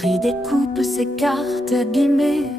Marie découpe ses cartes abîmées.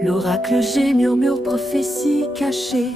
L'oracle G murmure prophétie cachée.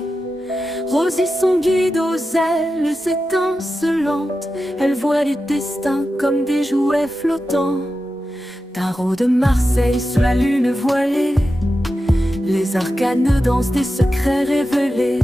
Rosie son guide aux ailes étincelantes. Elle voit les destins comme des jouets flottants. Tarot de Marseille sous la lune voilée. Les arcanes dansent des secrets révélés.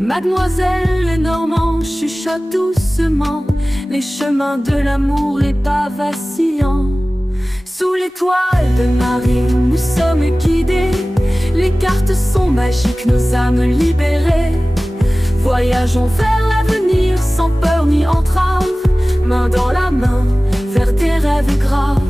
Mademoiselle Lenormand chuchote doucement les chemins de l'amour, les pas vacillants. Sous l'étoile de Marie, nous sommes guidés. Les cartes sont magiques, nos âmes libérées. Voyageons vers l'avenir sans peur ni entrave, main dans la main, vers des rêves graves.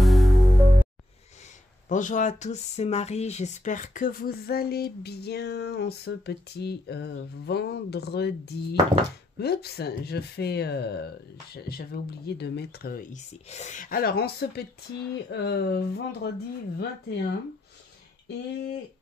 Bonjour à tous, c'est Marie, j'espère que vous allez bien en ce petit vendredi. Oups, j'avais oublié de mettre ici. Alors, en ce petit vendredi 21 et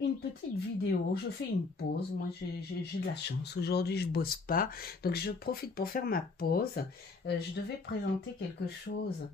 une petite vidéo, je fais une pause. Moi j'ai de la chance, aujourd'hui je bosse pas, donc je profite pour faire ma pause. Je devais présenter quelque chose,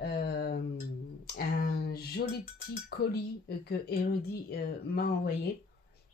un joli petit colis que Elodie m'a envoyé.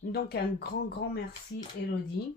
Donc un grand merci Elodie.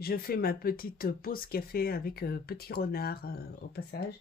Je fais ma petite pause café avec Petit Renard au passage.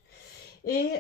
Et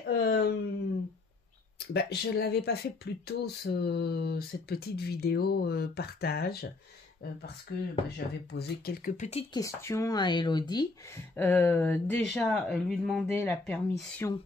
je ne l'avais pas fait plus tôt, cette petite vidéo partage, parce que j'avais posé quelques petites questions à Elodie. Déjà, lui demander la permission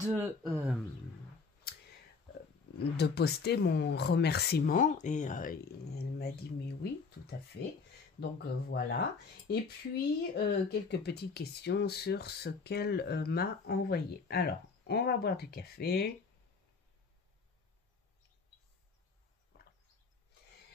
de poster mon remerciement, et elle m'a dit mais oui, tout à fait. Donc voilà, et puis quelques petites questions sur ce qu'elle m'a envoyé. Alors, on va boire du café.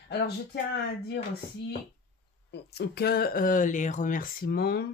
Alors, je tiens à dire aussi que les remerciements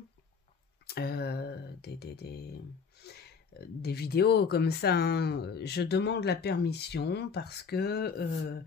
des vidéos comme ça, hein, je demande la permission parce que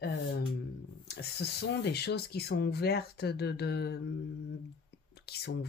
ce sont des choses qui sont ouvertes qui sont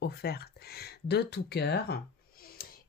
offertes de tout cœur.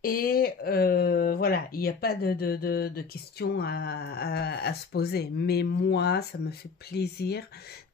Et voilà, il n'y a pas de questions à se poser. Mais moi, ça me fait plaisir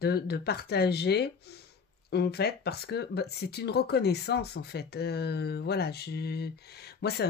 de partager, en fait, parce que c'est une reconnaissance, en fait. Voilà, moi, ça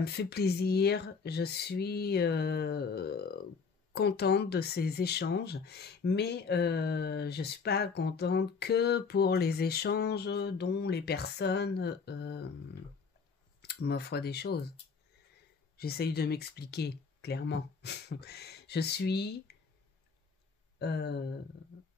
me fait plaisir. Je suis contente de ces échanges, mais je ne suis pas contente que pour les échanges dont les personnes m'offrent des choses. J'essaye de m'expliquer clairement. Je suis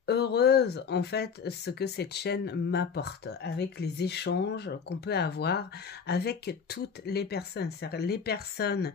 heureuse, en fait, ce que cette chaîne m'apporte, avec les échanges qu'on peut avoir avec toutes les personnes, c'est-à-dire les personnes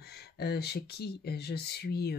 chez qui je suis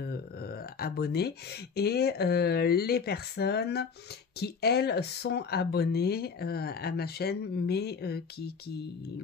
abonnée, et les personnes qui, elles, sont abonnées à ma chaîne, mais qui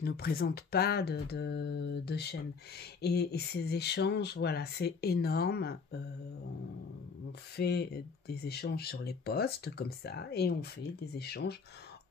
ne présentent pas de chaîne. Et ces échanges, voilà, c'est énorme. On fait des échanges sur les posts comme ça, et on fait des échanges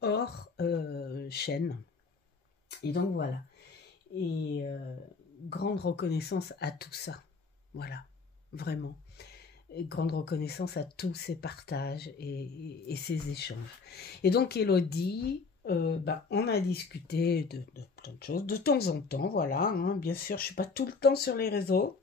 hors chaîne. Et donc voilà. Et grande reconnaissance à tout ça. Voilà, vraiment. Et grande reconnaissance à tous ces partages et ces échanges. Et donc Elodie, on a discuté de plein de choses de temps en temps, voilà, hein, bien sûr je suis pas tout le temps sur les réseaux,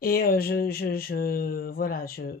et voilà, je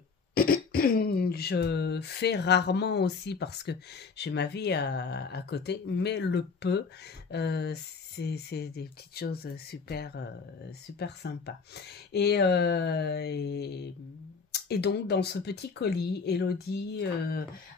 fais rarement aussi parce que j'ai ma vie à côté, mais le peu, c'est des petites choses super super sympas. Et donc dans ce petit colis, Elodie,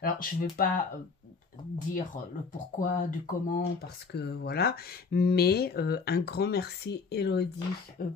alors je ne vais pas dire le pourquoi, du comment, parce que voilà, mais un grand merci Elodie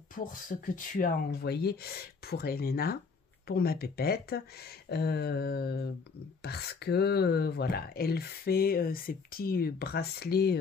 pour ce que tu as envoyé pour Elena, pour ma pépette, parce que voilà, elle fait ces petits bracelets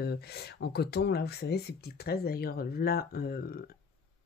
en coton, là vous savez, ces petites tresses. D'ailleurs là,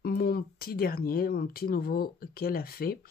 mon petit nouveau qu'elle a fait,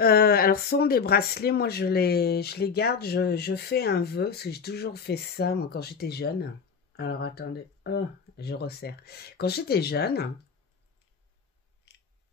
Alors, ce sont des bracelets, moi je les garde, je fais un vœu, parce que j'ai toujours fait ça, moi, quand j'étais jeune. Alors, attendez, oh, je resserre. Quand j'étais jeune,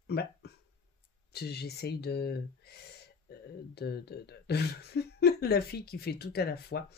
bah, j'essaye la fille qui fait tout à la fois.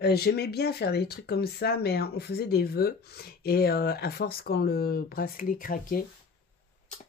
J'aimais bien faire des trucs comme ça, mais on faisait des vœux, et à force, quand le bracelet craquait,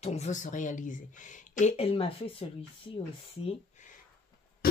ton vœu se réalisait. Et elle m'a fait celui-ci aussi.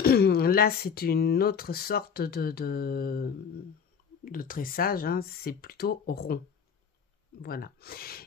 Là, c'est une autre sorte de tressage, hein. C'est plutôt rond. Voilà.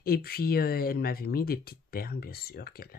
Et puis, elle m'avait mis des petites perles, bien sûr, qu'elle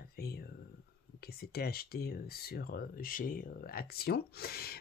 s'était achetées chez Action.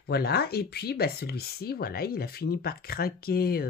Voilà. Et puis, bah, celui-ci, voilà, il a fini par craquer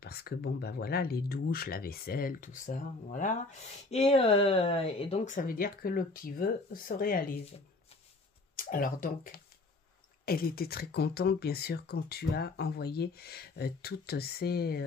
parce que, bon, bah voilà, les douches, la vaisselle, tout ça, voilà. Et donc, ça veut dire que le petit vœu se réalise. Alors, donc, elle était très contente, bien sûr, quand tu as envoyé toutes ces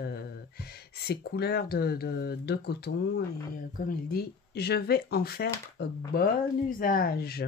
couleurs de coton. Et comme il dit, je vais en faire bon usage.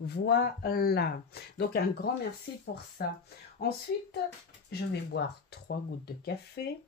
Voilà. Donc, un grand merci pour ça. Ensuite, je vais boire 3 gouttes de café.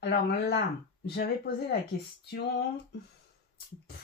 Alors là, j'avais posé la question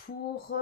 pour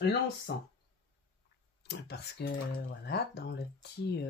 l'encens. Parce que voilà, dans le petit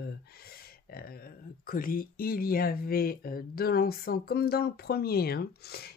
colis, il y avait de l'encens comme dans le premier. Hein.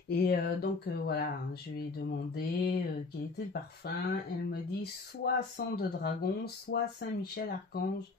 Et donc voilà, je lui ai demandé quel était le parfum. Elle me dit soit sang de dragon, soit Saint-Michel-Archange.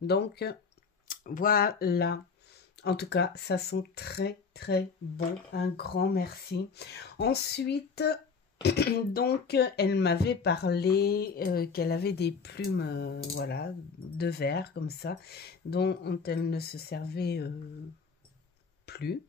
Donc voilà. En tout cas, ça sent très très bon. Un grand merci. Ensuite, donc, elle m'avait parlé qu'elle avait des plumes, voilà, de verre comme ça, dont elle ne se servait plus.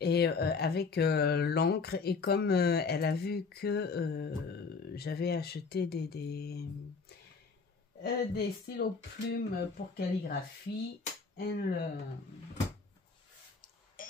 Et avec l'encre, et comme elle a vu que j'avais acheté des stylos plumes pour calligraphie,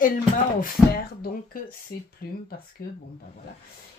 elle m'a offert donc ces plumes parce que, bon, ben voilà,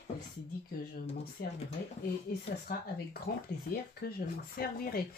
elle s'est dit que je m'en servirai et ça sera avec grand plaisir que je m'en servirai.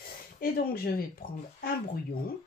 Et donc, je vais prendre un brouillon.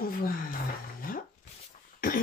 Voilà.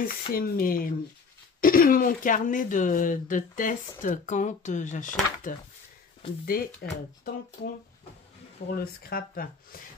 C'est mon carnet de test quand j'achète des tampons pour le scrap.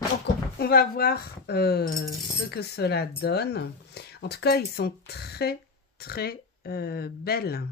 Donc, on va voir ce que cela donne. En tout cas, ils sont très, très belles.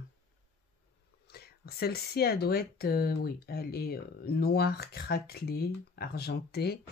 Celle-ci, elle doit être, oui, elle est noire, craquelée, argentée.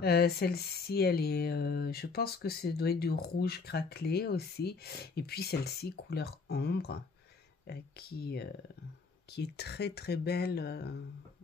Celle-ci, elle est, je pense que ça doit être du rouge craquelé aussi. Et puis celle-ci, couleur ambre, qui est très, très belle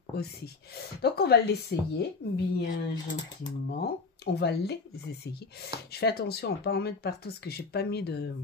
aussi. Donc, on va l'essayer bien gentiment. On va les essayer. Je fais attention à ne pas en mettre partout parce que j'ai pas mis de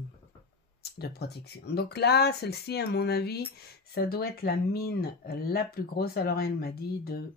protection. Donc là, celle-ci, à mon avis, ça doit être la mine la plus grosse. Alors, elle m'a dit de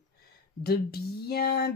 bien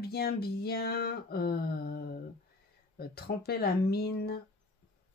tremper la mine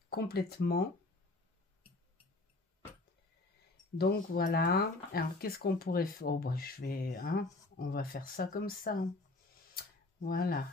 complètement. Donc voilà. Alors qu'est-ce qu'on pourrait faire? Oh bah je vais, hein, on va faire ça comme ça. Voilà.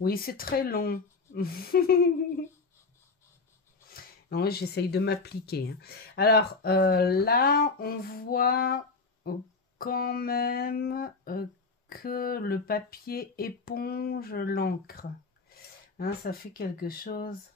Oui, c'est très long. Non, j'essaye de m'appliquer. Hein. Alors là, on voit quand même que le papier éponge l'encre. Hein, ça fait quelque chose.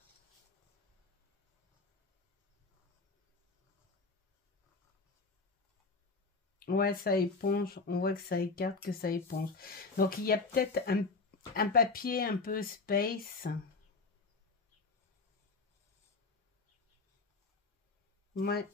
Ouais, ça éponge. On voit que ça écarte, que ça éponge. Donc, il y a peut-être un papier un peu space. Ouais.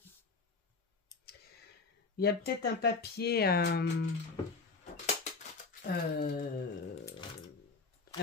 Il y a peut-être un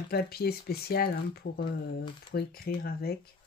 papier spécial hein, pour écrire avec.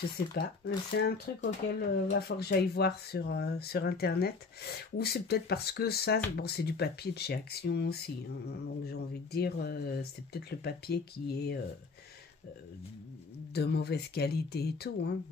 Je sais pas. C'est un truc auquel va falloir que j'aille voir sur Internet. Ou c'est peut-être parce que ça, bon, c'est du papier de chez Action aussi, hein. Donc j'ai envie de dire, c'est peut-être le papier qui est de mauvaise qualité et tout, hein.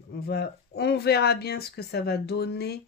On verra bien ce que ça va donner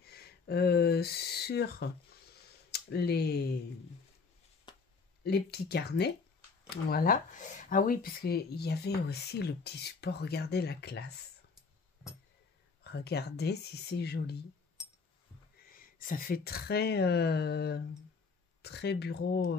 sur les, les petits carnets. Voilà. Ah oui, puisqu'il y avait aussi le petit support. Regardez la classe. Regardez si c'est joli. Ça fait très bureau.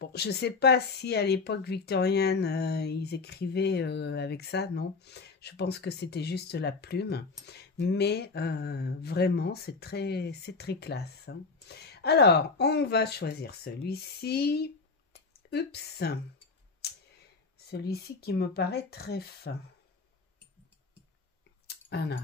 Bon, je sais pas si à l'époque victorienne, ils écrivaient avec ça, non. Je pense que c'était juste la plume. Mais vraiment, c'est très classe, hein. Alors, on va choisir celui-ci. Oups. Celui-ci qui me paraît très fin. Alors.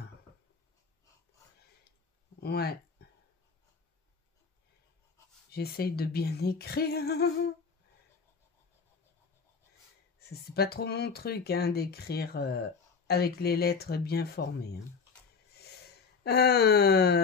Ouais. J'essaye de bien écrire. C'est pas trop mon truc, hein, d'écrire avec les lettres bien formées, hein.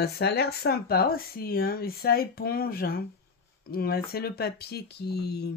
Ça a l'air sympa aussi, hein, mais ça éponge, hein. Ouais, c'est le papier qui...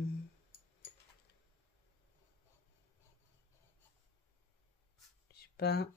Je sais pas.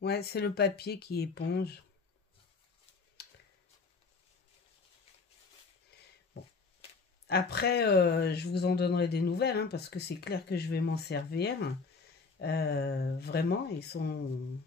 Ouais, c'est le papier qui éponge. Bon. Après, je vous en donnerai des nouvelles, hein, parce que c'est clair que je vais m'en servir. Vraiment, ils sont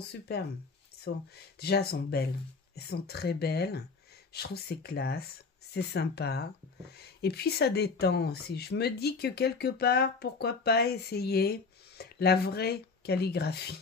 superbes. Déjà, elles sont belles. Elles sont très belles. Je trouve que c'est classe. C'est sympa. Et puis, ça détend aussi. Je me dis que quelque part, pourquoi pas essayer la vraie calligraphie.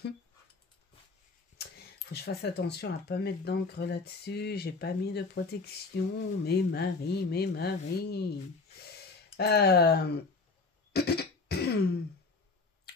Faut que je fasse attention à pas mettre d'encre là-dessus. J'ai pas mis de protection. Mais Marie.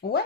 Ouais.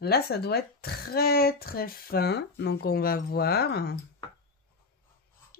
Là, ça doit être très fin. Donc, on va voir.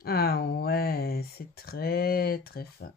Ah ouais, c'est très fin.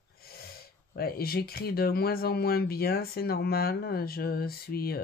Ouais, j'écris de moins en moins bien, c'est normal. Je suis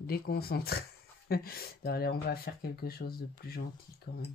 déconcentrée. Allez, on va faire quelque chose de plus gentil quand même.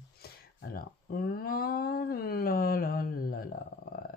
Alors,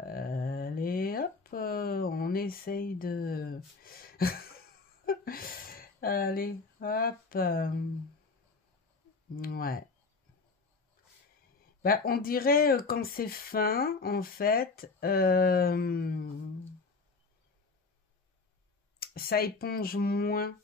allez, hop, on essaye de... Allez, hop. Ouais. Bah, on dirait quand c'est fin, en fait, ça éponge moins.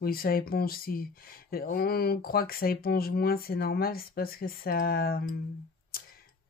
Oui, ça éponge si. On croit que ça éponge moins, c'est normal, c'est parce que ça.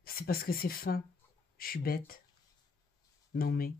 C'est parce que c'est fin. Je suis bête. Non mais.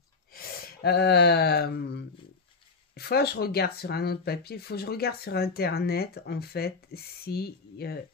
Il faut que je regarde sur un autre papier. Il faut que je regarde sur Internet, en fait, si... de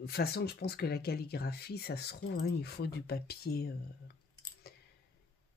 toute façon, je pense que la calligraphie, ça se trouve, hein, il faut du papier...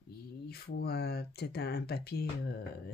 il faut peut-être un papier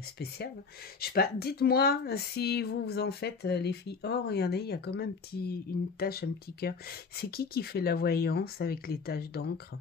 spécial. Je sais pas, dites-moi si vous en faites, les filles. Oh, regardez, il y a comme une tache, un petit cœur. C'est qui fait la voyance avec les taches d'encre?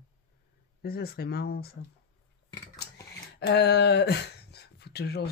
Ça serait marrant, ça. Faut toujours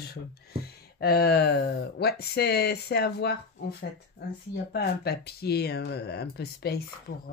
ouais, c'est à voir en fait, hein, s'il n'y a pas un papier un peu space pour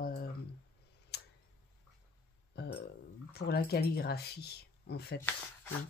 la calligraphie en fait, hein.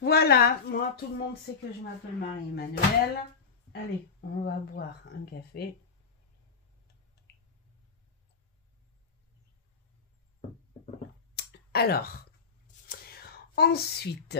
Voilà, moi tout le monde sait que je m'appelle Marie-Emmanuelle. Allez, on va boire un café. Alors, ensuite,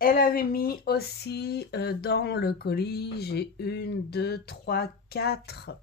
elle avait mis aussi dans le colis, j'ai 1, 2, 3, 4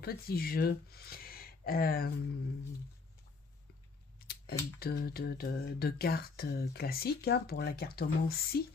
petits jeux de cartes classiques, hein, pour la cartomancie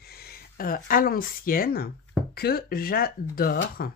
à l'ancienne, que j'adore.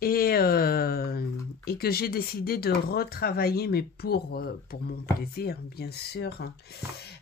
Et que j'ai décidé de retravailler, mais pour mon plaisir, bien sûr.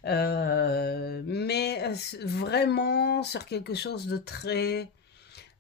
Mais vraiment sur quelque chose de très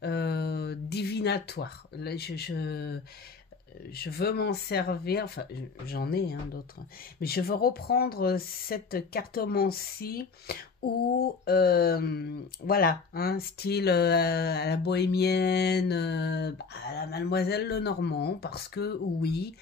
divinatoire. Là, je veux m'en servir, enfin j'en ai hein, d'autres, mais je veux reprendre cette cartomancie où, voilà, hein, style à la bohémienne, à la Mademoiselle Lenormand, parce que oui,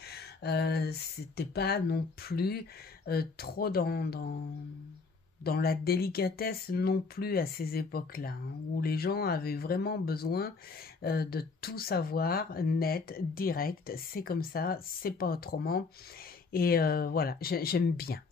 c'était pas non plus trop dans la délicatesse non plus à ces époques-là, hein, où les gens avaient vraiment besoin de tout savoir, net, direct, c'est comme ça, c'est pas autrement. Et voilà, j'aime bien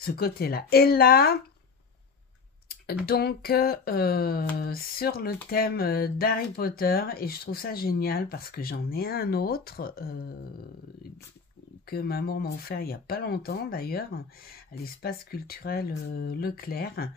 ce côté-là. Et là, donc, sur le thème d'Harry Potter, et je trouve ça génial parce que j'en ai un autre que maman m'a offert il n'y a pas longtemps d'ailleurs, à l'espace culturel Leclerc,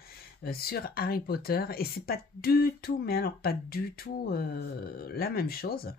sur Harry Potter. Et c'est pas du tout, mais alors pas du tout la même chose.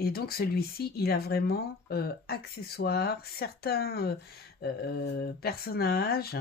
Et donc celui-ci, il a vraiment accessoires, certains personnages.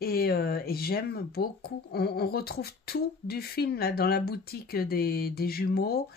Et j'aime beaucoup. On retrouve tout du film là dans la boutique des jumeaux.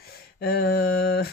Euh,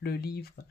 le livre.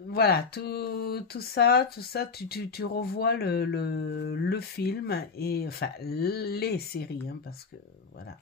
Voilà, tout ça, tu revois le film et enfin les séries, hein, parce que voilà,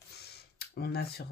on a sur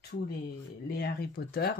tous les Harry Potter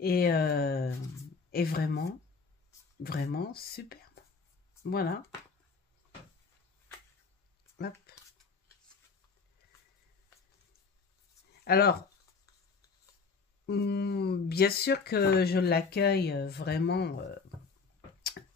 et vraiment, vraiment superbe. Voilà. Hop. Alors, bien sûr que je l'accueille vraiment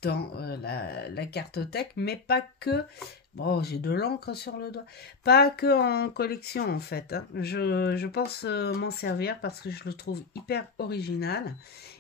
dans la cartothèque, mais pas que. Bon, j'ai de l'encre sur le doigt. Pas que en collection en fait, hein. Je pense m'en servir parce que je le trouve hyper original.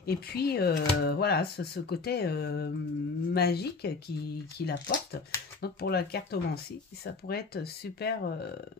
Et puis voilà, ce côté magique qu'il apporte. Donc pour la cartomancie, ça pourrait être super,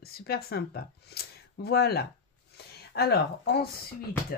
super sympa. Voilà. Alors ensuite,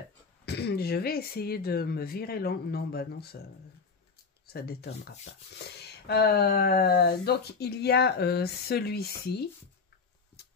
je vais essayer de me virer l'angle. Non, bah non, ça détonnera pas. Donc il y a celui-ci.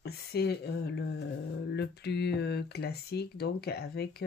C'est le plus classique, donc avec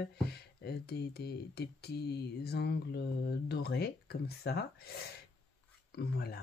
des petits angles dorés, comme ça. Voilà.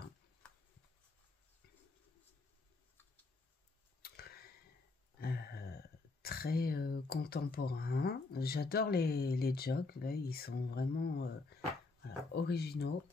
Très contemporain. J'adore les jogs, là, ils sont vraiment voilà, originaux.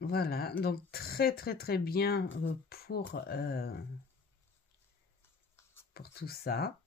Voilà, donc très très très bien pour tout ça.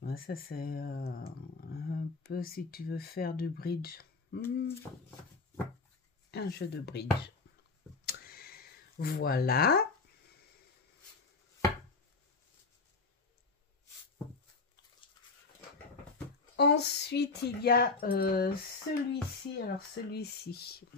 Ouais, ça c'est un peu si tu veux faire du bridge. Un jeu de bridge. Voilà. Ensuite, il y a celui-ci. Alors, celui-ci,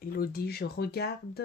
Elodie, je regarde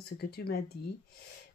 ce que tu m'as dit.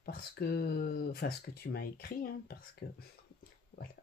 Parce que... Enfin, ce que tu m'as écrit, hein, parce que... Voilà.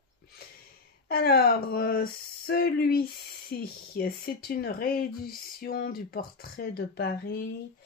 Alors, celui-ci, c'est une réédition du portrait de Paris,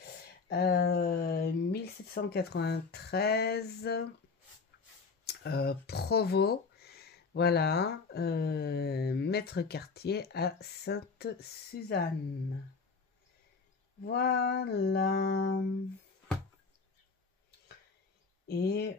1793, Provost. Voilà, Maître Cartier à Sainte-Suzanne. Voilà. Et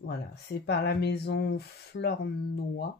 voilà, c'est par la maison Flornoy,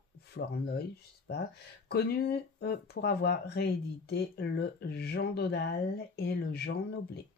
je sais pas, connue pour avoir réédité le Jean Dodal et le Jean Noblet.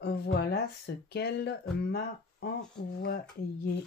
Voilà ce qu'elle m'a envoyé.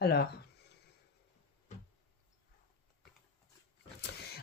Alors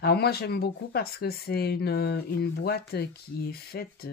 moi j'aime beaucoup parce que c'est une boîte qui est faite,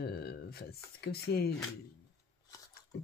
que c'est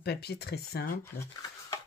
papier très simple,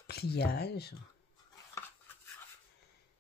pliage.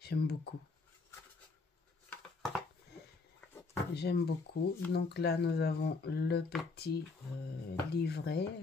J'aime beaucoup. J'aime beaucoup. Donc là nous avons le petit livret.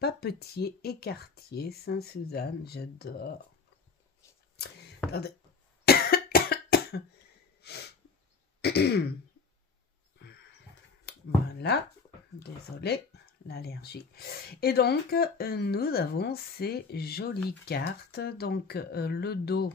Papetier et Cartier, Sainte-Suzanne, j'adore. Attendez. Voilà, désolé, l'allergie. Et donc, nous avons ces jolies cartes. Donc, le dos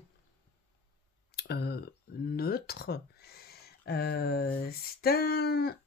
neutre. C'est un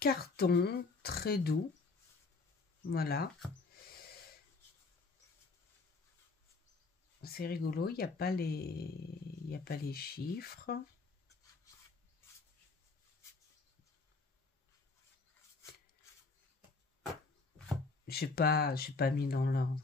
carton très doux. Voilà. C'est rigolo, il n'y a pas les chiffres. Je n'ai pas mis dans l'ordre.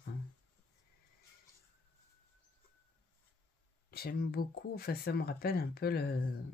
J'aime beaucoup, enfin ça me rappelle un peu le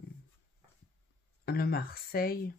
Marseille.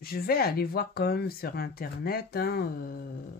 Je vais aller voir quand même sur internet, hein,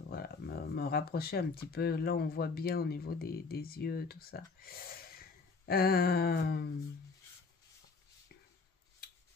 voilà, me rapprocher un petit peu. Là on voit bien au niveau des yeux, tout ça.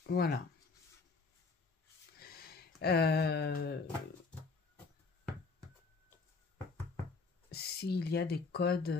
Voilà. S'il y a des codes,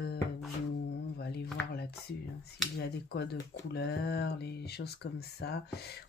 on va aller voir là-dessus, hein, s'il y a des codes couleurs, les choses comme ça,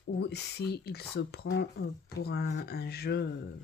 ou s'il se prend pour un jeu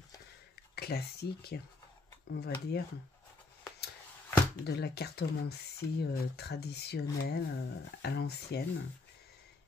classique, on va dire, de la cartomancie traditionnelle, à l'ancienne,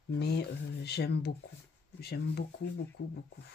mais j'aime beaucoup, beaucoup.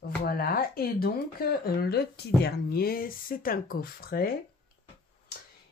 Voilà, et donc le petit dernier, c'est un coffret.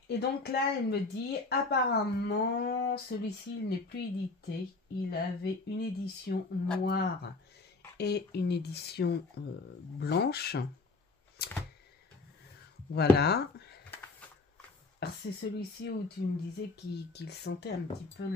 Et donc là, elle me dit, apparemment, celui-ci, il n'est plus édité. Il avait une édition noire et une édition blanche. Voilà. Alors c'est celui-ci où tu me disais qu'il sentait un petit peu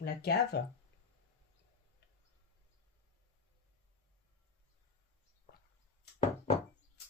la cave.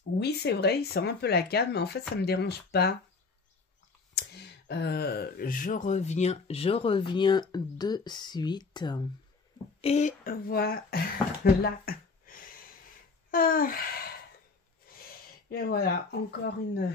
Oui, c'est vrai, il sent un peu la cave, mais en fait, ça me dérange pas. Je reviens de suite. Et voilà. Ah. Et voilà, encore une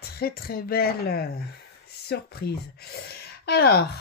très belle surprise. Alors,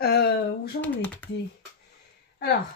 où j'en étais? Alors,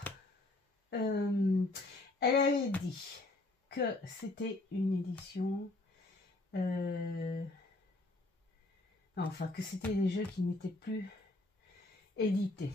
elle avait dit que c'était une édition, enfin que c'était des jeux qui n'étaient plus édités.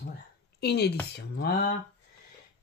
Voilà, une édition noire,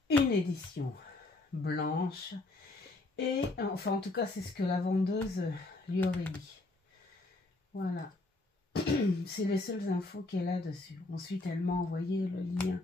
une édition blanche, et enfin en tout cas c'est ce que la vendeuse lui aurait dit. Voilà, c'est les seules infos qu'elle a dessus. Ensuite elle m'a envoyé le lien.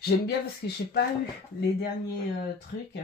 J'aime bien parce que je n'ai pas eu les derniers trucs.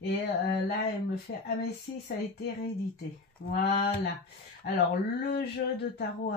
Et là, elle me fait, ah mais si, ça a été réédité. Voilà. Alors, le jeu de tarot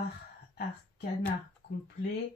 Arcana complet,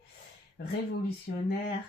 révolutionnaire.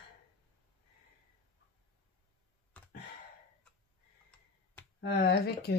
Avec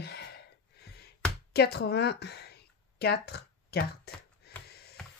84 cartes.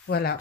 Voilà.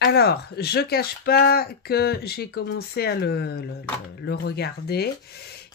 Alors, je cache pas que j'ai commencé à le regarder,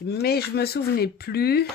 mais je me souvenais plus.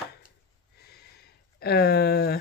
Je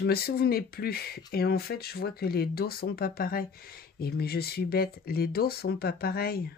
me souvenais plus. Et en fait, je vois que les dos sont pas pareils. Mais je suis bête, les dos sont pas pareils.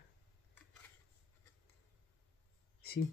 Si.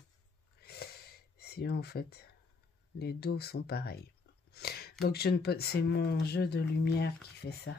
Si, en fait, les dos sont pareils. Donc, je ne peux, c'est mon jeu de lumière qui fait ça.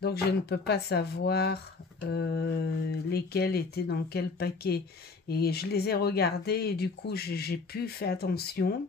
Donc, je ne peux pas savoir lesquels étaient dans quel paquet. Et je les ai regardés et du coup, j'ai pu faire attention.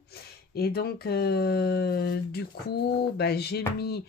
Et donc, du coup, bah, j'ai mis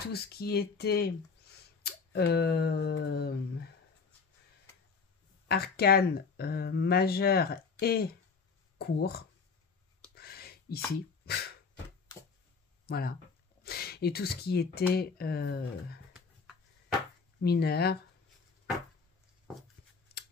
tout ce qui était arcane, majeur et court. Ici. Voilà. Et tout ce qui était mineur,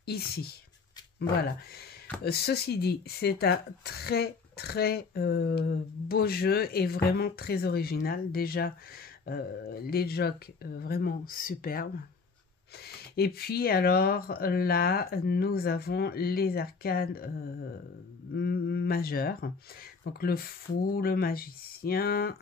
ici. Voilà. Ceci dit, c'est un très beau jeu et vraiment très original. Déjà, les jokes, vraiment superbes. Et puis alors là, nous avons les arcades majeures. Donc le fou, le magicien.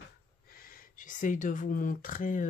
J'essaye de vous montrer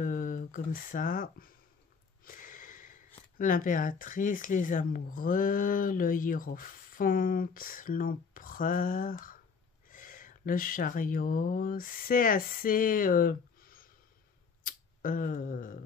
comme ça. L'impératrice, les amoureux, le hiérophante, l'empereur, le chariot. C'est assez... on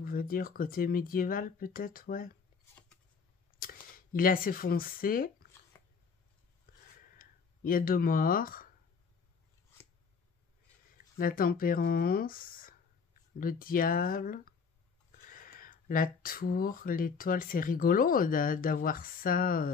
veut dire côté médiéval peut-être, ouais. Il est assez foncé. Il y a 2 morts. La tempérance, le diable, la tour, l'étoile. C'est rigolo d'avoir ça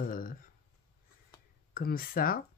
comme ça.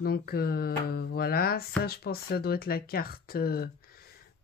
Donc voilà, ça je pense que ça doit être la carte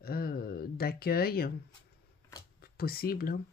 d'accueil, possible. Hein.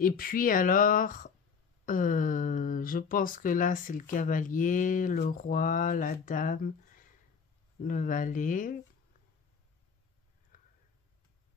Et puis alors, je pense que là c'est le cavalier, le roi, la dame, le valet.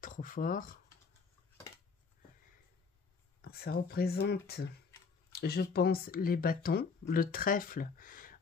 Trop fort. Ça représente, je pense, les bâtons. Le trèfle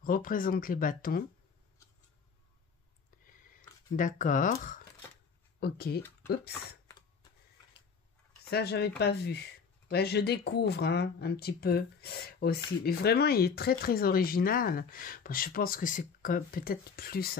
représente les bâtons. D'accord. Ok. Oups. Ça, j'avais pas vu. Ouais, je découvre hein, un petit peu aussi. Mais vraiment, il est très, très original. Bon, je pense que c'est peut-être plus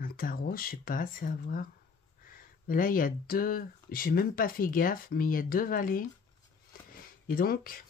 un tarot. Je sais pas, c'est à voir. Mais là, il y a 2... J'ai même pas fait gaffe, mais il y a 2 valets. Et donc,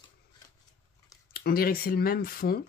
on dirait que c'est le même fond.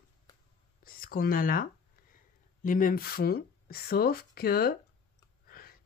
C'est ce qu'on a là. Les mêmes fonds. Sauf que...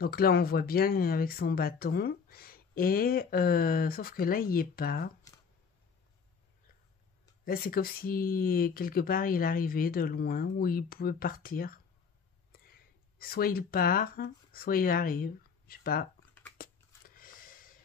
Donc là, on voit bien avec son bâton. Et sauf que là, il n'y est pas. Là, c'est comme si quelque part, il arrivait de loin où il pouvait partir. Soit il part, soit il arrive. Je sais pas.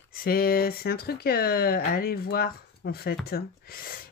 C'est un truc à aller voir, en fait.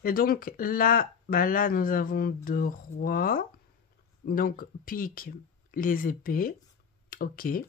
Et donc, là, là, nous avons 2 rois. Donc, pique les épées. Ok. Et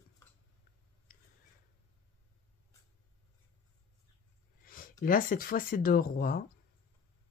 là, cette fois, c'est 2 rois.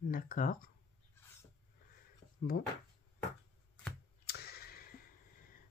D'accord. Bon.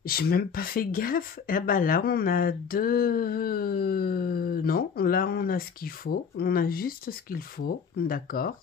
J'ai même pas fait gaffe. Et bah là, on a 2... Non, là, on a ce qu'il faut. On a juste ce qu'il faut. D'accord.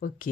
Ok.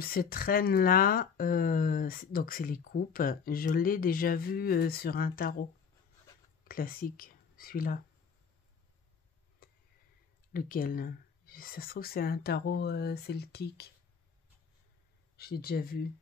Cette reine-là, donc c'est les coupes. Je l'ai déjà vu sur un tarot classique, celui-là. Lequel? Ça se trouve c'est un tarot celtique. J'ai déjà vu.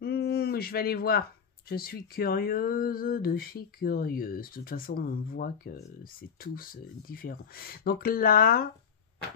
Mais je vais aller voir. Je suis curieuse de chez curieuse. De toute façon, on voit que c'est tous différents. Donc là,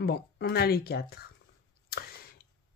bon, on a les 4.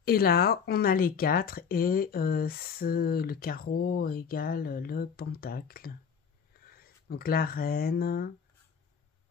Et là, on a les 4 et le carreau égale le pentacle. Donc la reine,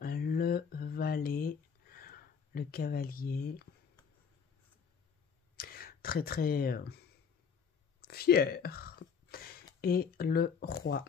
le valet, le cavalier. Très très fier. Et le roi.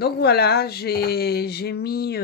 Donc voilà, j'ai mis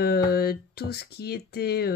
tout ce qui était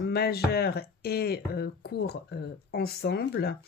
majeur et court ensemble.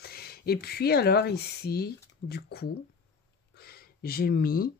Et puis alors ici, du coup, j'ai mis...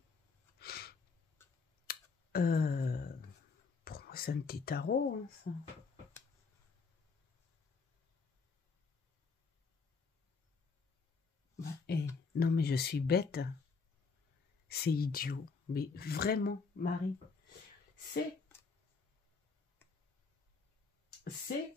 pour moi, c'est un petit tarot, hein, ça. Non, mais je suis bête. C'est idiot. Mais vraiment, Marie, c'est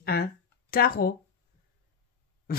un tarot. Il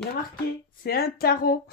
y a marqué, c'est un tarot.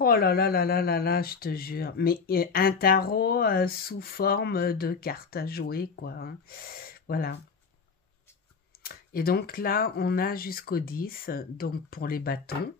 Oh là là là là là là, je te jure. Mais un tarot sous forme de carte à jouer, quoi. Hein. Voilà. Et donc là, on a jusqu'au 10, donc pour les bâtons.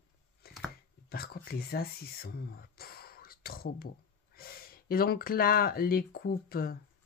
Par contre, les as, ils sont trop beaux. Et donc là, les coupes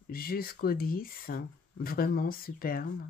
jusqu'au 10, vraiment superbe.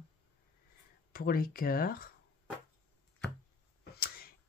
pour les cœurs.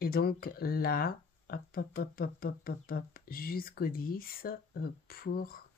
Et donc là, hop, hop, hop, hop, hop, hop, hop, jusqu'au 10 pour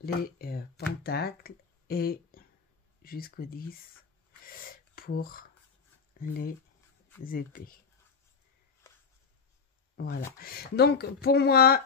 les pentacles et jusqu'au 10 pour les épées. Voilà. Donc, pour moi,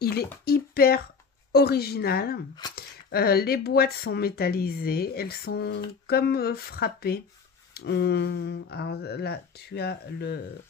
il est hyper original. Les boîtes sont métallisées. Elles sont comme frappées. Alors là, tu as le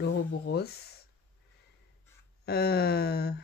Ouroboros. Ouais,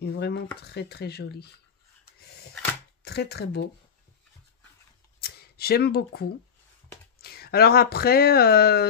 il est vraiment très, très joli. Très, très beau. J'aime beaucoup. Alors après,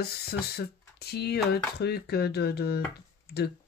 ce petit truc de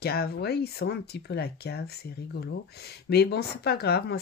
cave, ouais, il sent un petit peu la cave, c'est rigolo. Mais bon, c'est pas grave, moi,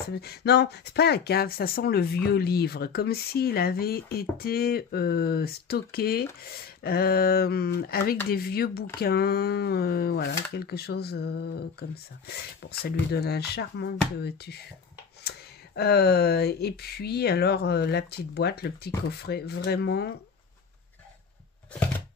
non, c'est pas la cave, ça sent le vieux livre, comme s'il avait été stocké avec des vieux bouquins, voilà, quelque chose comme ça. Bon, ça lui donne un charme, hein, que veux-tu. Et puis, alors, la petite boîte, le petit coffret, vraiment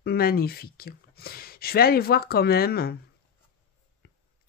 magnifique. Je vais aller voir quand même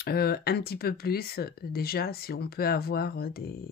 un petit peu plus, déjà, si on peut avoir des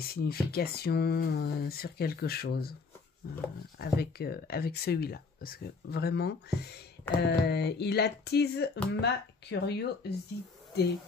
significations sur quelque chose avec celui-là. Parce que vraiment, il attise ma curiosité.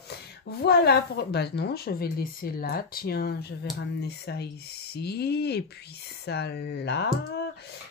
Voilà, bah non, je vais laisser là, tiens, je vais ramener ça ici, et puis ça là,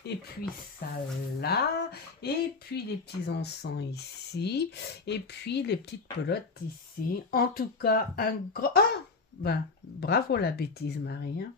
et puis ça là, et puis les petits encens ici, et puis les petites pelotes ici. En tout cas, un grand... Ah, ben, bravo la bêtise, Marie. Hein.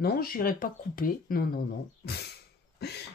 Non, j'irai pas couper, non, non, non.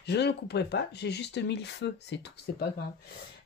Je ne couperai pas, j'ai juste mis le feu, c'est tout, c'est pas grave.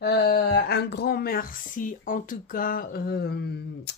Un grand merci en tout cas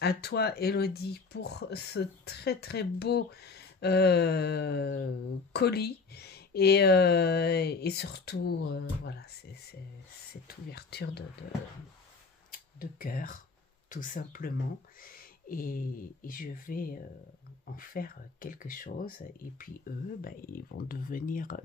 à toi Elodie pour ce très très beau colis et surtout voilà, cette ouverture de cœur tout simplement. Et je vais en faire quelque chose. Et puis eux, ben, ils vont devenir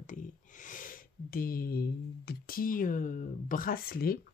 des petits bracelets.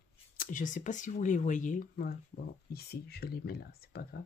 Je ne sais pas si vous les voyez. Ouais, bon, ici, je les mets là, c'est pas grave.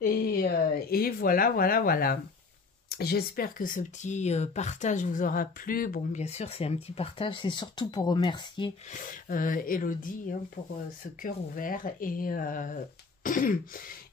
Et voilà, voilà, voilà. J'espère que ce petit partage vous aura plu. Bon, bien sûr, c'est un petit partage. C'est surtout pour remercier Elodie hein, pour ce cœur ouvert.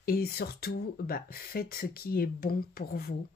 Et surtout, bah, faites ce qui est bon pour vous.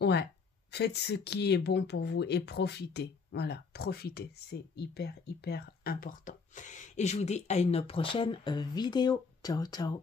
Ouais, faites ce qui est bon pour vous et profitez. Voilà, profitez. C'est hyper, hyper important. Et je vous dis à une prochaine vidéo. Ciao, ciao.